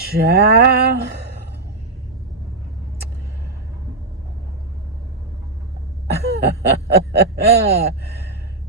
Child.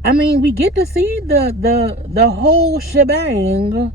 I mean, we get to see the whole shebang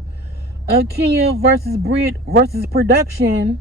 of Kenya versus Brit versus production.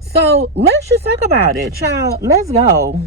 So let's just talk about it, child. Let's go.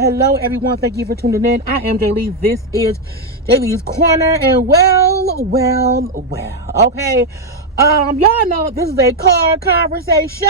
Hello, everyone. Thank you for tuning in. I am Jaylee. This is JayLeesCorner, and well. Okay, y'all know this is a car conversation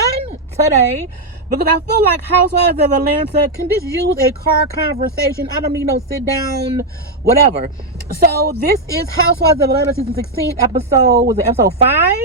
today because I feel like Housewives of Atlanta can just use a car conversation. I don't need no sit down, whatever. So this is Housewives of Atlanta season 16, episode 5.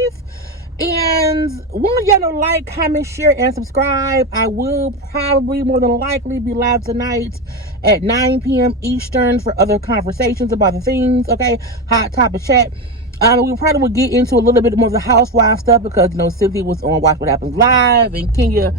And want y'all to like, comment, share, and subscribe. I will probably more than likely be live tonight at 9 p.m. Eastern for other conversations about the things, okay? Hot topic chat. We probably will get into a little bit more of the Housewives stuff because, you know, Cynthia was on Watch What Happens Live, and Kenya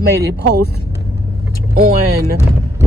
made a post on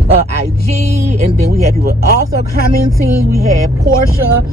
IG, and then we had people also commenting. We had Porsha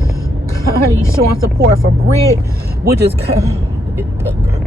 showing support for Brit, which is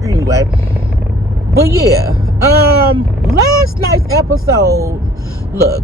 anyway. But yeah, last night's episode, look,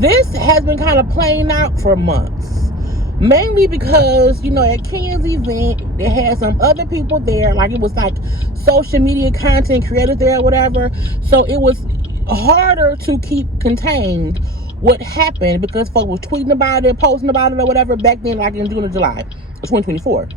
this has been kind of playing out for months, mainly because, you know, at Kenya's event they had some other people there, like it was like social media content creators there or whatever, so it was harder to keep contained what happened because folks was tweeting about it, posting about it or whatever back then, like in June or July of 2024.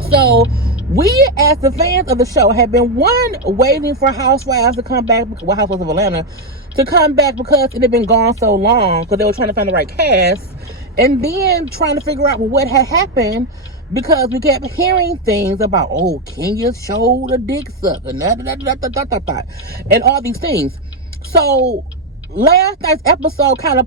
So we, as the fans of the show, have been waiting for Housewives to come back, well, Housewives of Atlanta to come back because it had been gone so long because they were trying to find the right cast, and then trying to figure out what had happened because we kept hearing things about, oh, Kenya showed a dick sucker, and all these things. So last night's episode kind of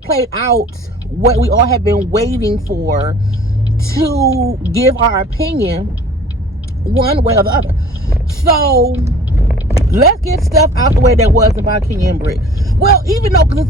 played out what we all have been waiting for, to give our opinion one way or the other. So let's get stuff out the way that wasn't about Kenya and Brit. Well, even though, this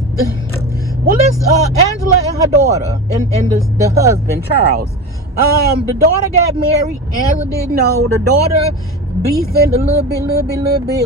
Angela and her daughter and the husband Charles, the daughter got married. Angela didn't know. The daughter beefing a little bit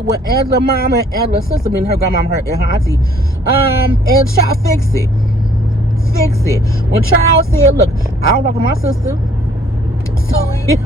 with Angela's mama and Angela's sister, meaning her grandmama and her auntie, and Charles fix it. When Charles said, look, I don't talk to my sister, so it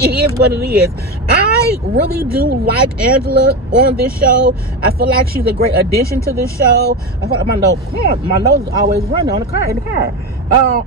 is what it is. I really do like Angela on this show. I feel like she's a great addition to this show. I feel like my nose is always running in the car.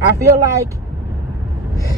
I feel like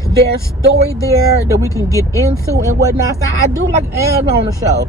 there's story there that we can get into and whatnot. So I do like Angela on the show.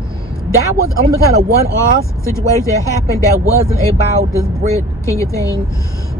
That was only kind of one-off situation that happened that wasn't about this Brit Kenya thing.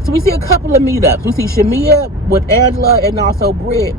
So we see a couple of meetups. We see Shamia with Angela and also Brit.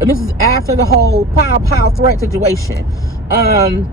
And this is after the whole pow threat situation. And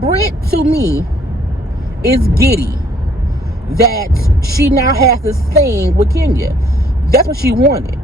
Brit, to me, is giddy that she now has this thing with Kenya. That's what she wanted.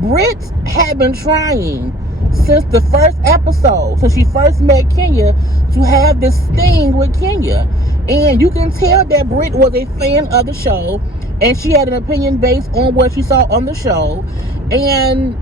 Brit had been trying since the first episode, since she first met Kenya, to have this thing with Kenya. And you can tell that Brit was a fan of the show, and she had an opinion based on what she saw on the show. And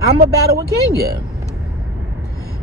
I'm a battle with Kenya.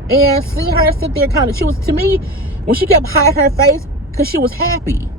And see her sit there she was, to me, when she kept hiding her face, because she was happy.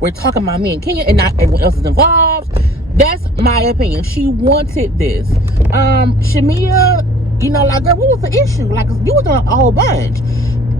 We're talking about me and Kenya and not everyone else is involved. That's my opinion. She wanted this. Shamia, you know, like, girl, what was the issue? Like, you was doing a whole bunch.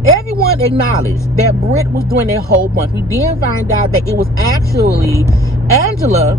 Everyone acknowledged that Brit was doing a whole bunch. We then find out that it was actually Angela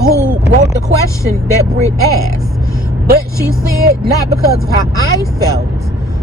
who wrote the question that Brit asked. But she said, not because of how I felt.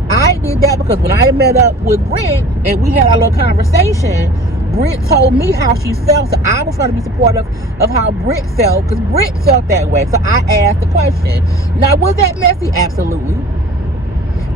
I did that because when I met up with Brit and we had our little conversation, Brit told me how she felt, so I was trying to be supportive of how Brit felt, because Brit felt that way. So I asked the question. Now, was that messy? Absolutely.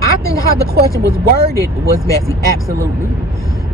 I think how the question was worded was messy. Absolutely.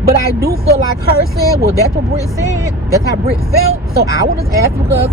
But I do feel like her saying, well, that's what Brit said. That's how Brit felt. So I would just ask because,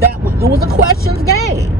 that it was a questions game.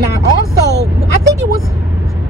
Now, also, I think it was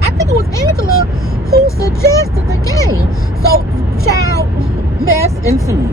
Angela who suggested the game. So, child, mess ensued.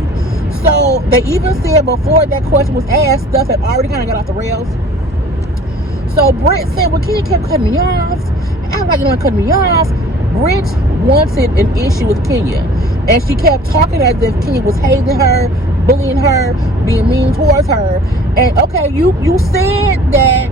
So they even said before that question was asked, stuff had already kind of got off the rails. So Brit said, well, Kenya kept cutting me off. I was like, you don't cut me off. Brit wanted an issue with Kenya. And she kept talking as if Kenya was hating her, bullying her, being mean towards her. And okay, you said that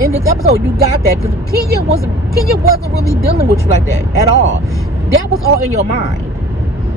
in this episode, you got that. Because Kenya wasn't really dealing with you like that at all. That was all in your mind.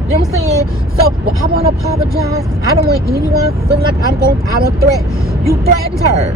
You know what I'm saying? So, well, I want to apologize. I don't want anyone feeling like I'm a threat. You threatened her.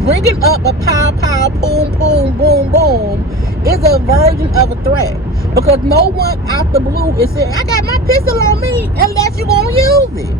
Bringing up a pow, pow, boom, boom, boom, boom is a version of a threat. Because no one out the blue is saying, I got my pistol on me unless you're going to use it.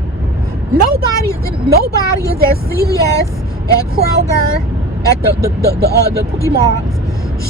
Nobody is at CVS, at Kroger, at the Cookie Marts,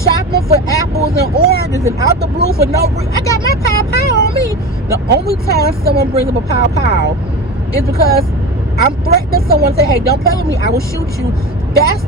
shopping for apples and oranges and out the blue for no reason. I got my pow pow on me. The only time someone brings up a pow pow is because I'm threatening someone, say, hey, don't play with me, I will shoot you. That's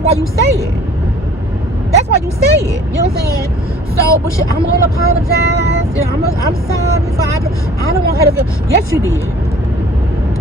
why you say it. That's why you say it. You know what I'm saying? So, but I'm gonna apologize. I'm sorry if I don't want her to feel. Yes, you did.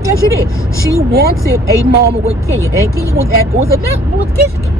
Yes, you did. She wanted a moment with Kenya, and Kenya was Kenya,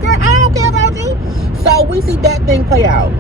girl, I don't care about you. So we see that thing play out.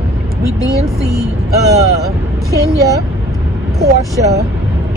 We then see Kenya, Porsha,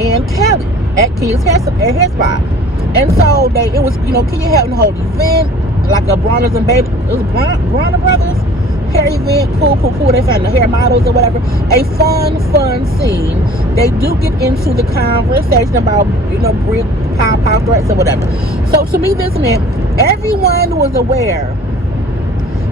and Kelly at Kenya's hair spot. And so it was, Kenya having a whole event, like a Bronner's and Baby, it was Bronner Brothers hair event, cool. They found the hair models or whatever. A fun scene. They do get into the conversation about, Brit, pow threats or whatever. So to me, this meant everyone was aware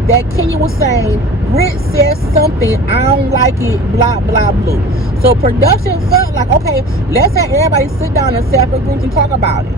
that Kenya was saying, Brit says something, I don't like it, blah, blah, blah. So production felt like, okay, let's have everybody sit down in separate groups and talk about it.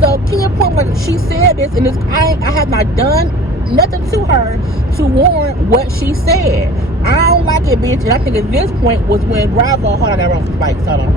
So Kenya point, like, she said this, and I have not done nothing to her to warrant what she said. I don't like it, bitch. And I think at this point was when Bravo, hold on, I got wrong spikes, hold on.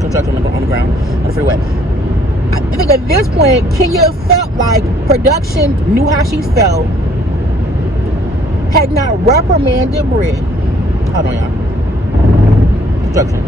Construction on the ground, on the freeway. I think at this point, Kenya felt like production knew how she felt, had not reprimanded Brit. Hold on, y'all. Construction.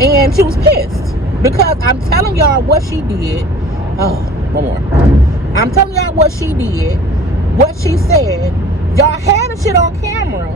And she was pissed. Because I'm telling y'all what she did. Oh, one more. I'm telling y'all what she did, what she said. Y'all had the shit on camera,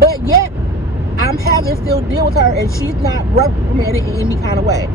but yet I'm having to still deal with her, and she's not reprimanded in any kind of way.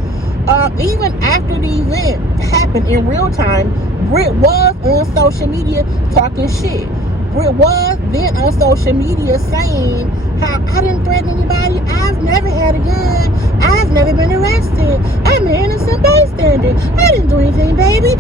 Even after the event happened in real time, Brit was on social media talking shit. Brit was then on social media saying how I didn't threaten anybody. I've never had a gun. I've never been arrested. I'm an innocent bystander. I didn't do anything, baby.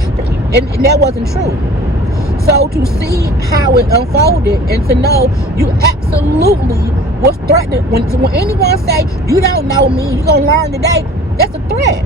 And that wasn't true. So to see how it unfolded and to know you absolutely was threatened. When anyone say, you don't know me, you're going to learn today, that's a threat.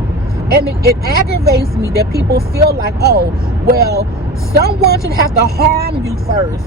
And it aggravates me that people feel like, oh, well, someone should have to harm you first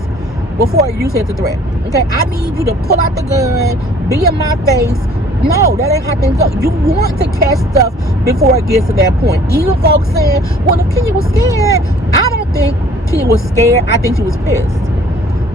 before you say it's a threat. Okay, I need you to pull out the gun, be in my face. No, that ain't how things go. You want to catch stuff before it gets to that point. Even folks saying, well, if Kenya was scared, I don't think Kenya was scared. I think she was pissed.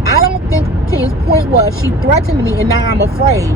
I don't think Kenya's point was she threatened me and now I'm afraid.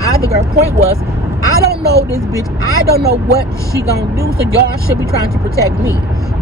I think her point was, I don't know this bitch. I don't know what she gonna do, so y'all should be trying to protect me.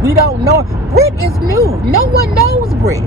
We don't know. Brit is new. No one knows Brit.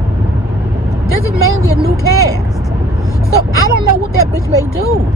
This is mainly a new cast. So I don't know what that bitch may do.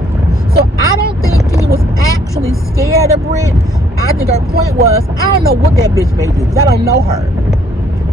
So I don't think Kenya was actually scared of Brit. I think her point was, I don't know what that bitch may do because I don't know her.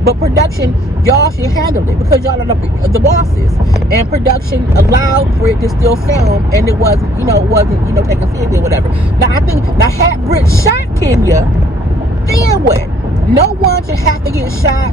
But production, y'all should handle it because y'all are the bosses. And production allowed Brit to still film, and it wasn't taken seriously or whatever. Now had Brit shot Kenya, then what? No one should have to get shot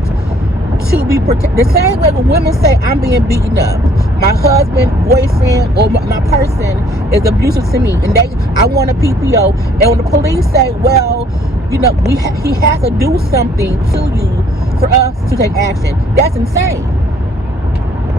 to be protected. The same way when women say, I'm being beaten up, my husband, boyfriend, or my person is abusive to me, and I want a PPO. And when the police say, well, you know, he has to do something to you for us to take action, that's insane.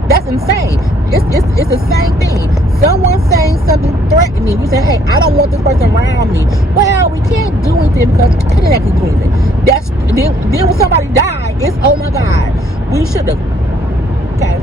That's insane. It's the same thing. Someone saying something threatening, you say, hey, I don't want this person around me. Well, we can't do anything because I didn't actually do anything. Then when somebody died, it's, oh my God, we should have. Okay.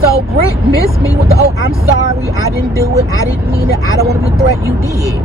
So Brit missed me with the, oh, I'm sorry, I didn't do it, I didn't mean it, I don't want to be a threat. You did.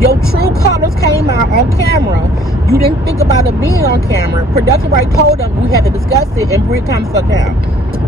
Your true colors came out on camera. You didn't think about it being on camera. Production right told them we had to discuss it, and Brit kind of fucked down.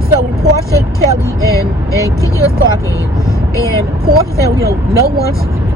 So when Porsha, Kelly, and Kenya is talking, and Porsha saying, you know, no one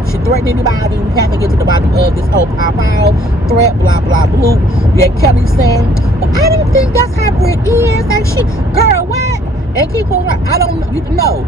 should threaten anybody. We have to get to the bottom of this whole pow threat, blah, blah, blah. Yeah, Kelly saying, well, I don't think that's how Brit is. Like, girl, what? And keep on, I don't know. You know,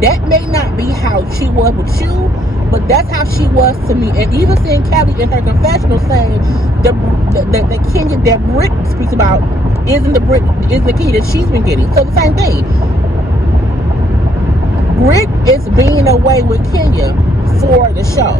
that may not be how she was with you, but that's how she was to me. And even seeing Kelly in her confessional saying the Kenya that Brit speaks about isn't the Kenya that she's been getting. So the same thing. Brit is being away with Kenya for the show,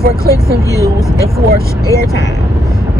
for clicks and views, and for airtime.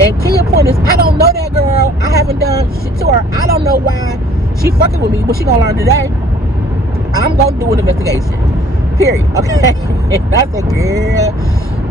And Kenya's point is, I don't know that girl. I haven't done shit to her. I don't know why she fucking with me, but she gonna learn today. I'm gonna do an investigation. Period. Okay. That's a girl.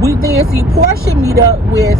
We then see Porsha meet up with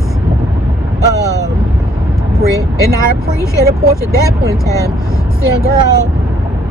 Brit, and I appreciated Porsha at that point in time saying, girl,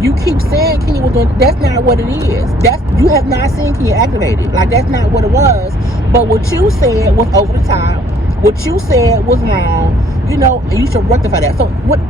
you keep saying Kenya was doing, that's not what it is. You have not seen Kenya activated. Like, that's not what it was. But what you said was over the top. What you said was wrong. You know, and you should rectify that. So what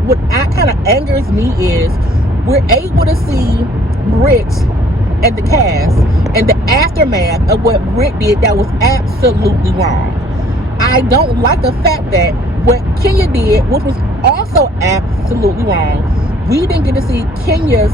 kind of angers me is we're able to see Brit and the cast and the aftermath of what Brit did that was absolutely wrong. I don't like the fact that what Kenya did, which was also absolutely wrong, we didn't get to see Kenya's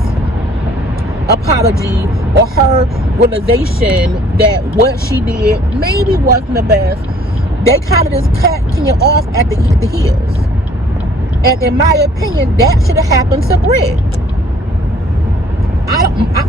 apology or her realization that what she did maybe wasn't the best. They kind of just cut Kenya off at the heels. And in my opinion, that should have happened to Brit.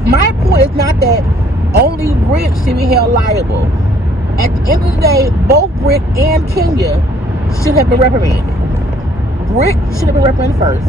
My point is not that only Brit should be held liable. At the end of the day, both Brit and Kenya should have been reprimanded. Brit should have been reprimanded first.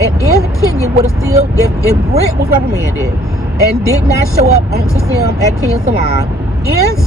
And if Kenya would have still, if Brit was reprimanded and did not show up onto film at Kenya's salon, if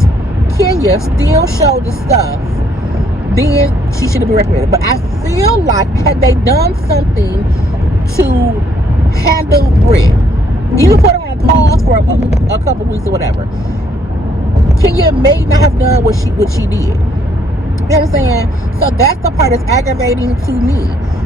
Kenya still showed the stuff, then she should have been reprimanded. But I feel like had they done something to handle Brit, even put her on pause for a couple weeks or whatever, Kenya may not have done what she did. You know what I'm saying? So that's the part that's aggravating to me.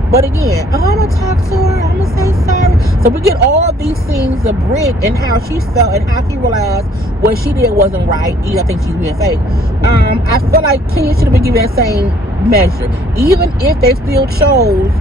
But again, I'm gonna talk to her, I'm gonna say sorry. So we get all these things of Brit and how she felt and how she realized what she did wasn't right. Even I think she's being fake. I feel like Kenya should have been given that same measure. Even if they still chose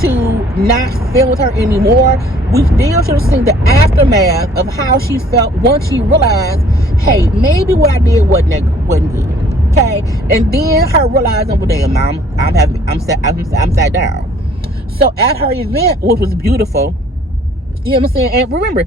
to not film with her anymore, we still should have seen the aftermath of how she felt once she realized, hey, maybe what I did wasn't good. Okay, and then her realizing, well, damn, I'm sat down. So at her event, which was beautiful, you know what I'm saying? And remember,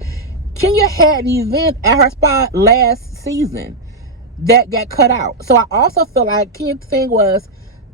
Kenya had an event at her spot last season that got cut out. So I also feel like Kenya's thing was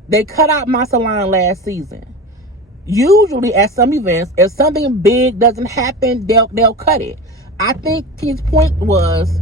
they cut out my salon last season. Usually at some events, if something big doesn't happen, they'll cut it. I think Kenya's point was,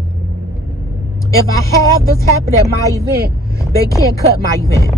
if I have this happen at my event, they can't cut my event.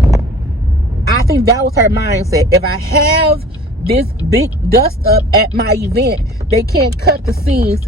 I think that was her mindset. If I have this big dust up at my event, they can't cut the scenes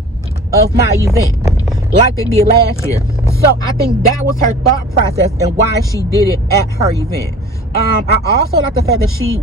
of my event like they did last year. So I think that was her thought process and why she did it at her event. I also like the fact that she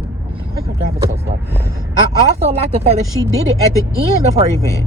did it at the end of her event.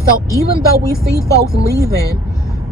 So even though we see folks leaving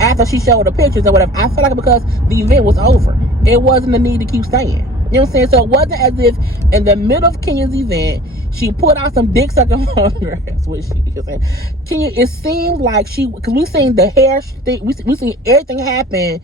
after she showed the pictures or whatever, I feel like because the event was over, it wasn't the need to keep staying. You know what I'm saying? So it wasn't as if in the middle of Kenya's event, she put out some dick sucking on her. That's what she was saying. Kenya, it seemed like because we seen the hair thing, we seen everything happen.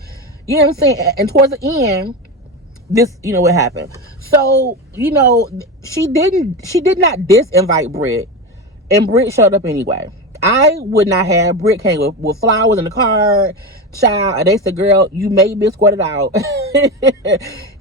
You know what I'm saying? And towards the end, this, what happened. So, she did not disinvite Brit, and Brit showed up anyway. I would not have. Brit came with flowers in the car, child, and they said, girl, you may be escorted out.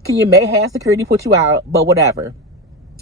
You may have security put you out, but whatever.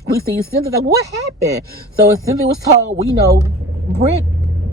We see Cynthia like, what happened? So Cynthia was told, Brit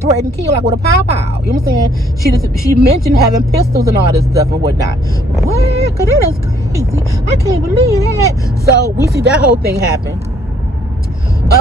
threatened Kenya like with a pow. You know what I'm saying? She mentioned having pistols and all this stuff and whatnot. What? Cause that is crazy. I can't believe that. So we see that whole thing happen.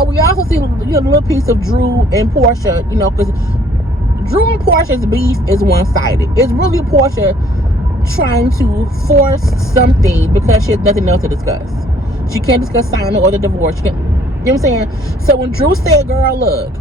We also see a little piece of Drew and Porsha, because Drew and Porsha's beef is one-sided. It's really Porsha trying to force something because she has nothing else to discuss. She can't discuss Simon or the divorce. You know what I'm saying? So when Drew said, girl, look,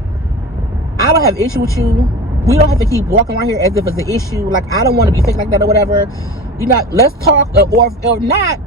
I don't have issue with you. We don't have to keep walking around here as if it's an issue. Like, I don't want to be fake like that or whatever. Let's talk. Or not,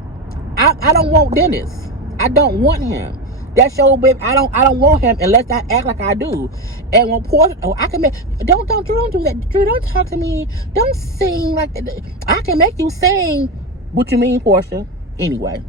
I don't want Dennis. I don't want him. That's your baby. I don't want him unless I act like I do. And when Porsche, I can make, Drew, don't do that. Drew, don't talk to me. Don't sing like that. I can make you sing. What you mean, Porsha? Anyway.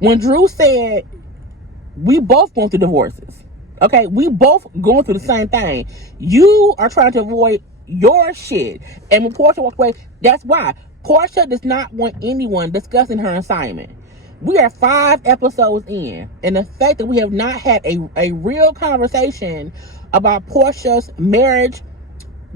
When Drew said, we both going through divorces. Okay, we both going through the same thing. You are trying to avoid your shit. And when Porsha walked away, that's why. Porsha does not want anyone discussing her assignment. We are 5 episodes in, and the fact that we have not had a real conversation about Porsha's marriage,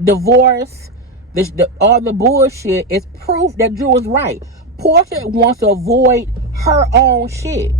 divorce, all the bullshit is proof that Drew was right. Porsha wants to avoid her own shit,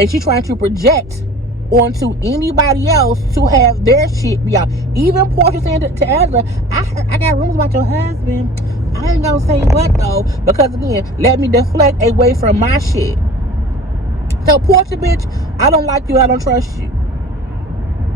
and she's trying to project onto anybody else to have their shit be out. Even Porsha saying to Angela, I got rumors about your husband. I ain't gonna say what though, because again, let me deflect away from my shit. Tell Porsha, bitch, I don't like you, I don't trust you.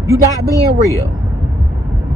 You not being real.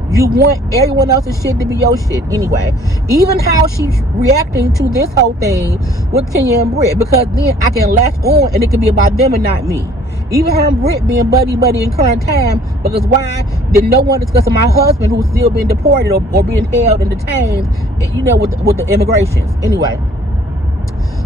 You want everyone else's shit to be your shit. Anyway, even how she's reacting to this whole thing with Kenya and Brit, because then I can latch on and it can be about them and not me. Even her and Brit being buddy in current time, because why did no one discussing my husband who's still being deported or being held and detained, with the immigrations. Anyway,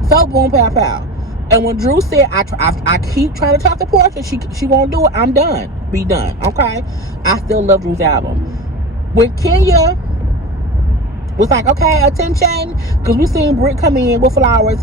so boom, pow, pow. And when Drew said, I keep trying to talk to Porsha, she won't do it, I'm done. Be done, okay? I still love Drew's album. When Kenya was like, okay, attention, because we seen Brit come in with flowers.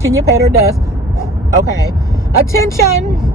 Kenya paid her dust. Okay. Attention,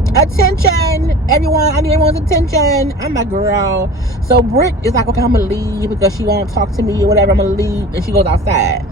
everyone, I need everyone's attention. I'm my girl. So Brit is like, okay, I'm gonna leave because she won't talk to me or whatever. I'm gonna leave, and she goes outside.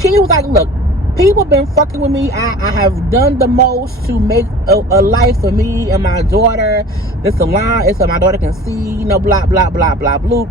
Kenya was like, look, people been fucking with me. I have done the most to make a life for me and my daughter. The salon is so my daughter can see, blah, blah, blah, blah, blah.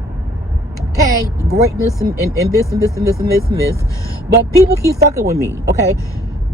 Okay, greatness and this and this and this and this and this. But people keep fucking with me, okay?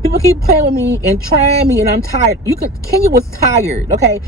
People keep playing with me and trying me, and I'm tired. Kenya was tired, okay?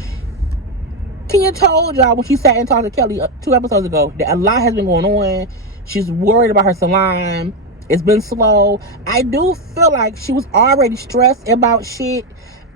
Kenya told y'all when she sat and talked to Kelly 2 episodes ago that a lot has been going on. She's worried about her salon. It's been slow. I do feel like she was already stressed about shit,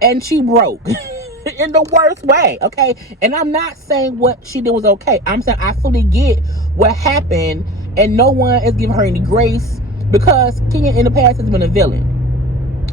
and she broke in the worst way, okay? And I'm not saying what she did was okay. I'm saying I fully get what happened, and no one is giving her any grace because Kenya in the past has been a villain.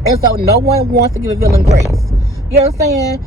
And so no one wants to give a villain grace. You know what I'm saying?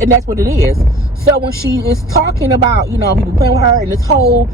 And that's what it is. So when she is talking about, people playing with her and this whole,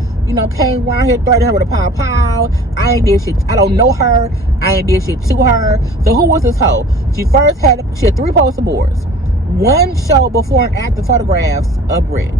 came around here threatening her with a pow. I ain't did shit. I don't know her. I ain't did shit to her. So who was this hoe? She had 3 poster boards. One showed before and after photographs of Brit.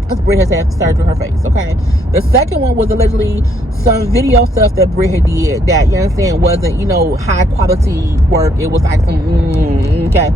Because Brit has had surgery on her face, okay? The second one was allegedly some video stuff that Brit had did that, you know what I'm saying, wasn't, high quality work. It was like some, okay?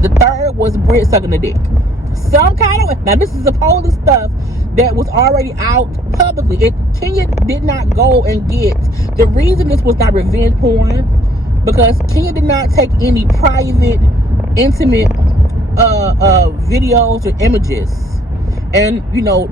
The third was Brit sucking the dick. Some kind of, now this is supposed stuff that was already out publicly. Kenya did not go and get, the reason this was not revenge porn, because Kenya did not take any private, intimate videos or images and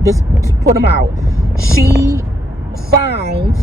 just put them out. She found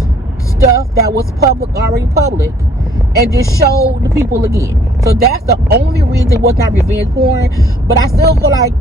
stuff that was already public and just showed the people again. So that's the only reason it was not revenge porn. But I still feel like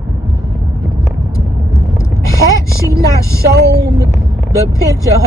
had she not shown the picture of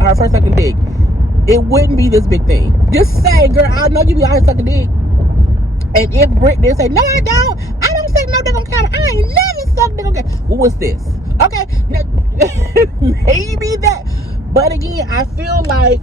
her first second dick, it wouldn't be this big thing. Just say, girl, I know you be out here sucking dick. And if Brit did say, no, I don't suck no dick on camera. I ain't never sucked dick on camera. What was this? Okay, maybe that. But again, I feel like,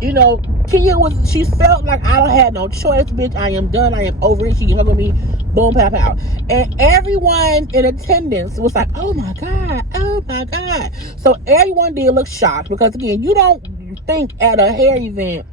Kenya she felt like I don't have no choice, bitch. I am done. I am over it. She hung with me. Boom, pow, pow. And everyone in attendance was like, oh my God, oh my God. So everyone did look shocked because, again, you don't think at a hair event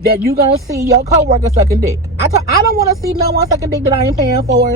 that you're going to see your coworker sucking dick. I don't want to see no one sucking dick that I ain't paying for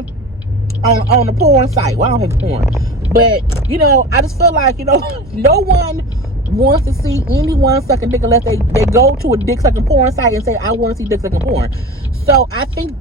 on the porn site. Well, I don't have porn. But, I just feel like, no one wants to see anyone sucking dick unless they go to a dick sucking porn site and say, I want to see dick sucking porn. So I think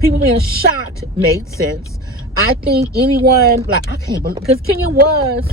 people being shocked made sense. I think anyone, like, I can't believe, because Kenya was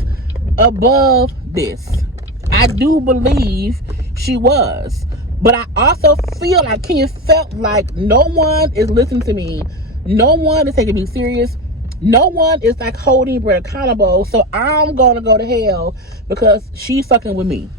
above this. I do believe she was. But I also feel like Kenya felt like no one is listening to me. No one is taking me serious. No one is like holding Brit accountable. So I'm going to go to hell because she's fucking with me. You know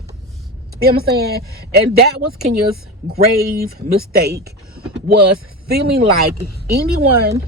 what I'm saying? And that was Kenya's grave mistake, was feeling like anyone,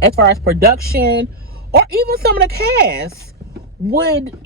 as far as production or even some of the cast, would,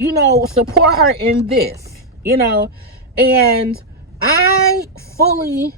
support her in this, and I fully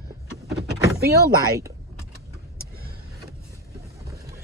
feel like,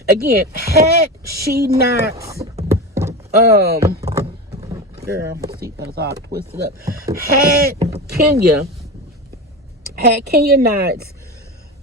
again, had she not, girl, my seatbelt's all twisted up. Had Kenya not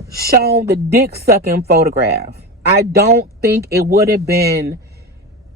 shown the dick sucking photograph, I don't think it would have been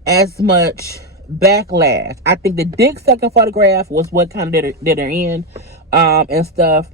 as much backlash. I think the dick sucking photograph was what kind of did her in, and stuff.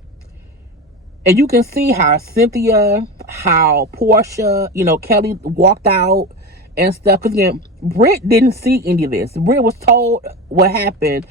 And you can see how Cynthia, how Porsha, Kelly walked out and stuff. Because again, Brit didn't see any of this. Brit was told what happened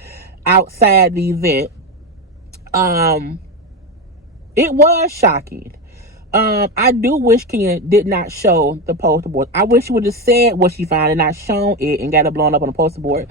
outside the event. It was shocking. I do wish Kenya did not show the poster board. I wish she would have said what she found and not shown it and got it blown up on the poster board.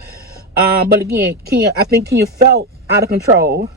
But again, I think Kenya felt out of control,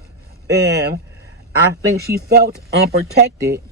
and I think she felt unprotected,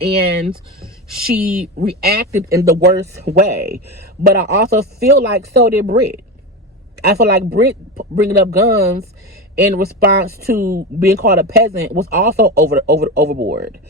and she reacted in the worst way. But I also feel like so did Brit. I feel like Brit bringing up guns in response to being called a peasant was also overboard.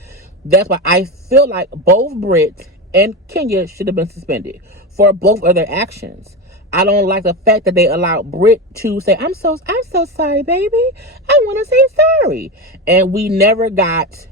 That's why I feel like both Brit and Kenya should have been suspended for both of their actions. I don't like the fact that they allowed Brit to say, I'm so sorry, baby. I want to say sorry. And we never got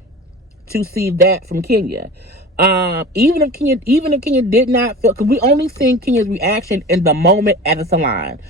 to see that from Kenya. Even if Kenya did not feel, because we only seen Kenya's reaction in the moment at the salon.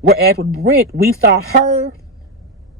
Whereas with Brit, we saw her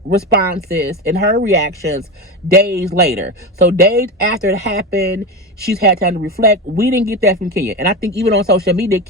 responses and her reactions days later. So days after it happened, she's had time to reflect. We didn't get that from Kenya. And I think even on social media,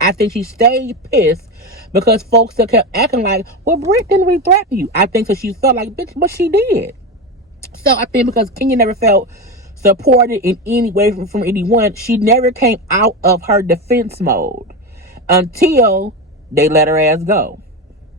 I think she stayed pissed because folks still kept acting like, well, Brit didn't really threaten you. I think so she felt like, bitch, but she did. So I think because Kenya never felt supported in any way from anyone, she never came out of her defense mode until they let her ass go.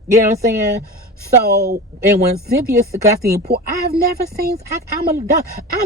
You know what I'm saying? So, and when Cynthia got the report, I've never seen, I don't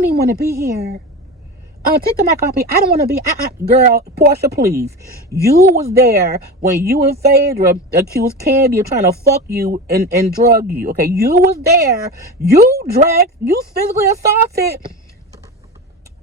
even want to be here. Take the mic off me. I don't want to be, girl, Porsha, please. You was there when you and Phaedra accused Candy of trying to fuck you and drug you. Okay, you was there. You physically assaulted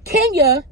Kenya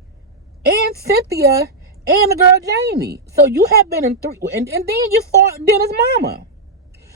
and Cynthia and the girl Jamie. So you have been in 3, and then you fought Dennis' mama.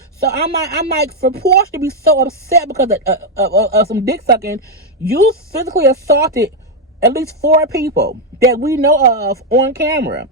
So I'm like, for Porsche to be so upset because of some dick sucking, you physically assaulted at least 4 people that we know of on camera.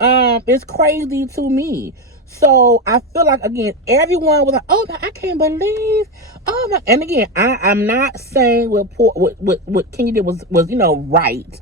It's crazy to me. So I feel like, again, everyone was like, oh, I can't believe, oh my, and again, I'm not saying what Kenya did was right,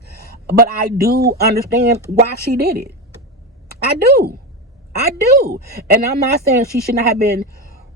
but I do understand why she did it. I do. And I'm not saying she should not have been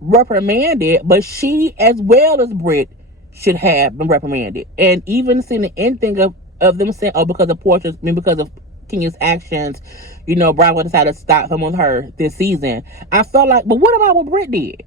reprimanded, but she, as well as Brit, should have been reprimanded. And even seeing the end thing of them saying, oh, because of Kenya's actions, Bravo decided to stop him with her this season. I felt like, but what about what Brit did?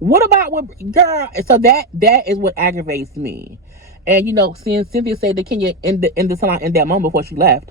What about what girl? So that is what aggravates me. And seeing Cynthia say to Kenya in the salon in that moment before she left,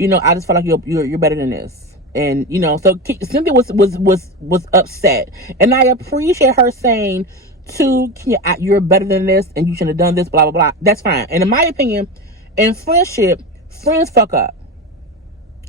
I just felt like you're better than this. And so Cynthia was upset, and I appreciate her saying to Kenya, "You're better than this, and you shouldn't have done this." Blah blah blah. That's fine. And in my opinion, in friendship, friends fuck up.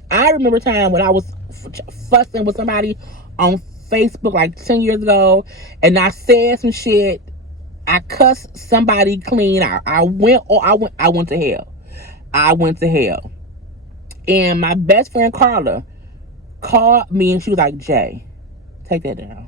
I remember a time when I was fussing with somebody on Facebook like 10 years ago, and I said some shit. I cussed somebody clean. I went to hell. I went to hell. And my best friend Karla called me and she was like, "Jay, take that down.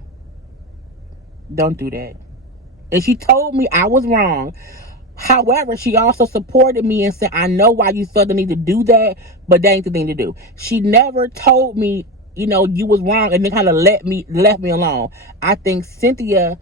Don't do that." And she told me I was wrong. However, she also supported me and said, "I know why you felt the need to do that, but that ain't the thing to do." She never told me, you was wrong, and then kind of left me alone. I think Cynthia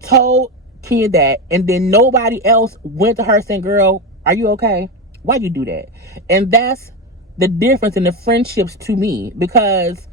told Kenya that, and then nobody else went to her saying, "Girl, are you okay? Why you do that?" And that's the difference in the friendships to me, because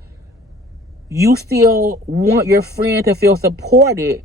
you still want your friend to feel supported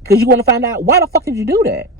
because you want to find out why the fuck did you do that.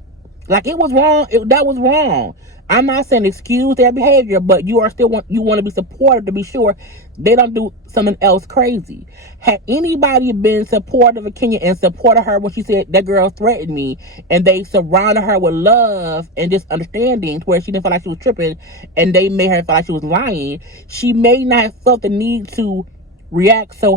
Like, it was wrong. That was wrong. I'm not saying excuse their behavior, but you want to be supportive to be sure they don't do something else crazy. Had anybody been supportive of Kenya and supported her when she said that girl threatened me, and they surrounded her with love and just understanding to where she didn't feel like she was tripping, and they made her feel like she was lying, she may not have felt the need to react so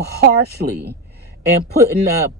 harshly and putting up,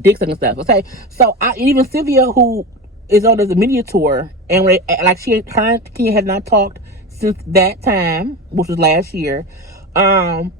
dicks and stuff. Okay, so even Cynthia, who is on this media tour, and her and Kenya had not talked since that time, which was last year. And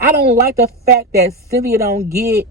I don't like the fact that Cynthia don't get.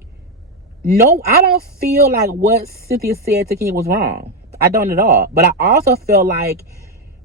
No, I don't feel like what Cynthia said to Kenya was wrong. I don't at all. But I also feel like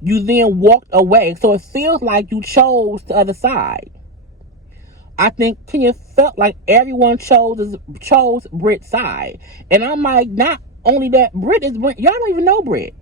you then walked away, so it feels like you chose the other side. I think Kenya felt like everyone chose Brit's side. And I'm like, not only that, Brit is Brit. Y'all don't even know Brit.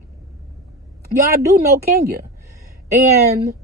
Y'all do know Kenya. And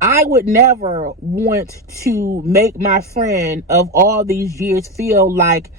I would never want to make my friend of all these years feel like,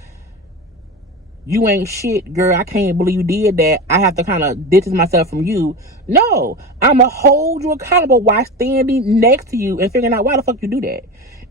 "You ain't shit, girl. I can't believe you did that. I have to kind of distance myself from you." No, I'm going to hold you accountable while standing next to you and figuring out why the fuck you do that.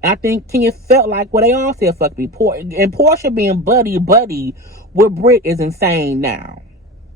And I think Kenya felt like, well, they all said fuck me. And Porsha being buddy with Brit is insane now.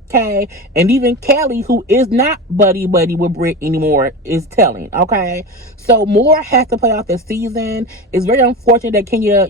Okay? And even Kelly, who is not buddy with Brit anymore, is telling. Okay? So more has to play out this season. It's very unfortunate that Kenya,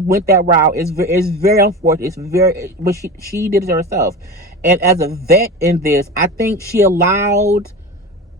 went that route. It's very unfortunate. But she did it herself. And as a vet in this, I think she allowed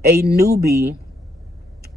a newbie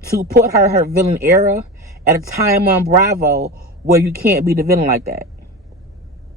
to put her villain era at a time on Bravo where you can't be the villain like that.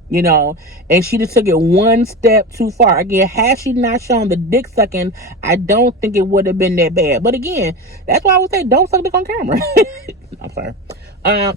And she just took it one step too far. Again, had she not shown the dick sucking, I don't think it would have been that bad. But again, that's why I would say don't suck dick on camera. I'm sorry.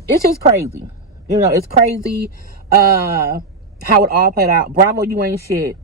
It's just crazy. It's crazy how it all played out. Bravo, you ain't shit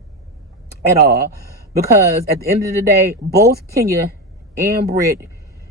at all. Because at the end of the day, both Kenya and Brit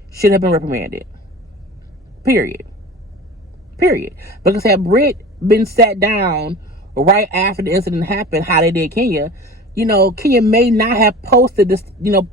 should have been reprimanded. Period. Because had Brit been sat down right after the incident happened, how they did Kenya, Kenya may not have posted this,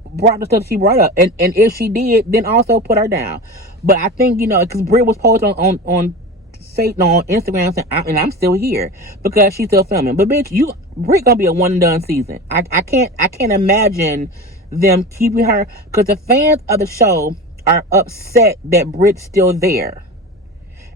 brought the stuff she brought up. And if she did, then also put her down. But I think, because Brit was posted on Instagram saying, and I'm still here because she's still filming. But bitch, Brit gonna be a one and done season. I can't imagine them keeping her, because the fans of the show are upset that Brit's still there.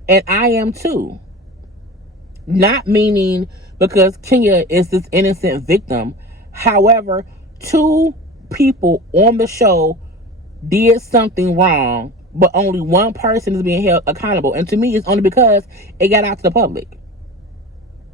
And I am too. Not meaning because Kenya is this innocent victim. However, 2 people on the show did something wrong, but only one person is being held accountable. And to me, it's only because it got out to the public.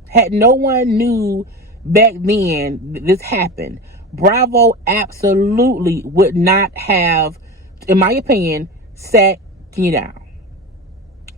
Had no one knew back then this happened, Bravo absolutely would not have, in my opinion, sat Kenya down.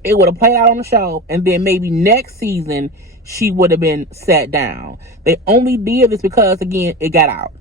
It would have played out on the show, and then maybe next season she would have been sat down. They only did this because, again, it got out.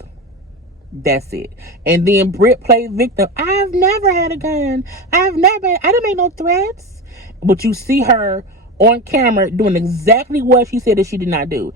That's it. And then Brit played victim. I've never had a gun. I didn't make no threats. But you see her on camera doing exactly what she said that she did not do.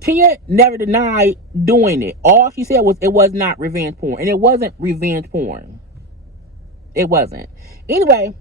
Tia never denied doing it. All she said was it was not revenge porn. And it wasn't revenge porn. It wasn't. Anyway,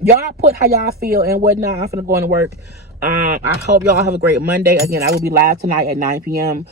y'all put how y'all feel and whatnot. I'm finna go into work. I hope y'all have a great Monday. Again, I will be live tonight at 9 p.m.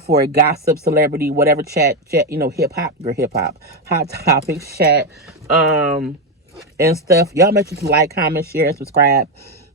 For a gossip, celebrity, whatever chat, hip hop, hot topics chat, and stuff. Y'all make sure to like, comment, share, and subscribe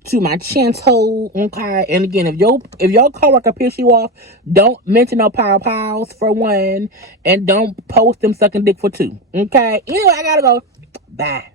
to my channel. Okay. And again, if your coworker piss you off, don't mention no power pals for one, and don't post them sucking dick for two. Okay. Anyway, I gotta go. Bye.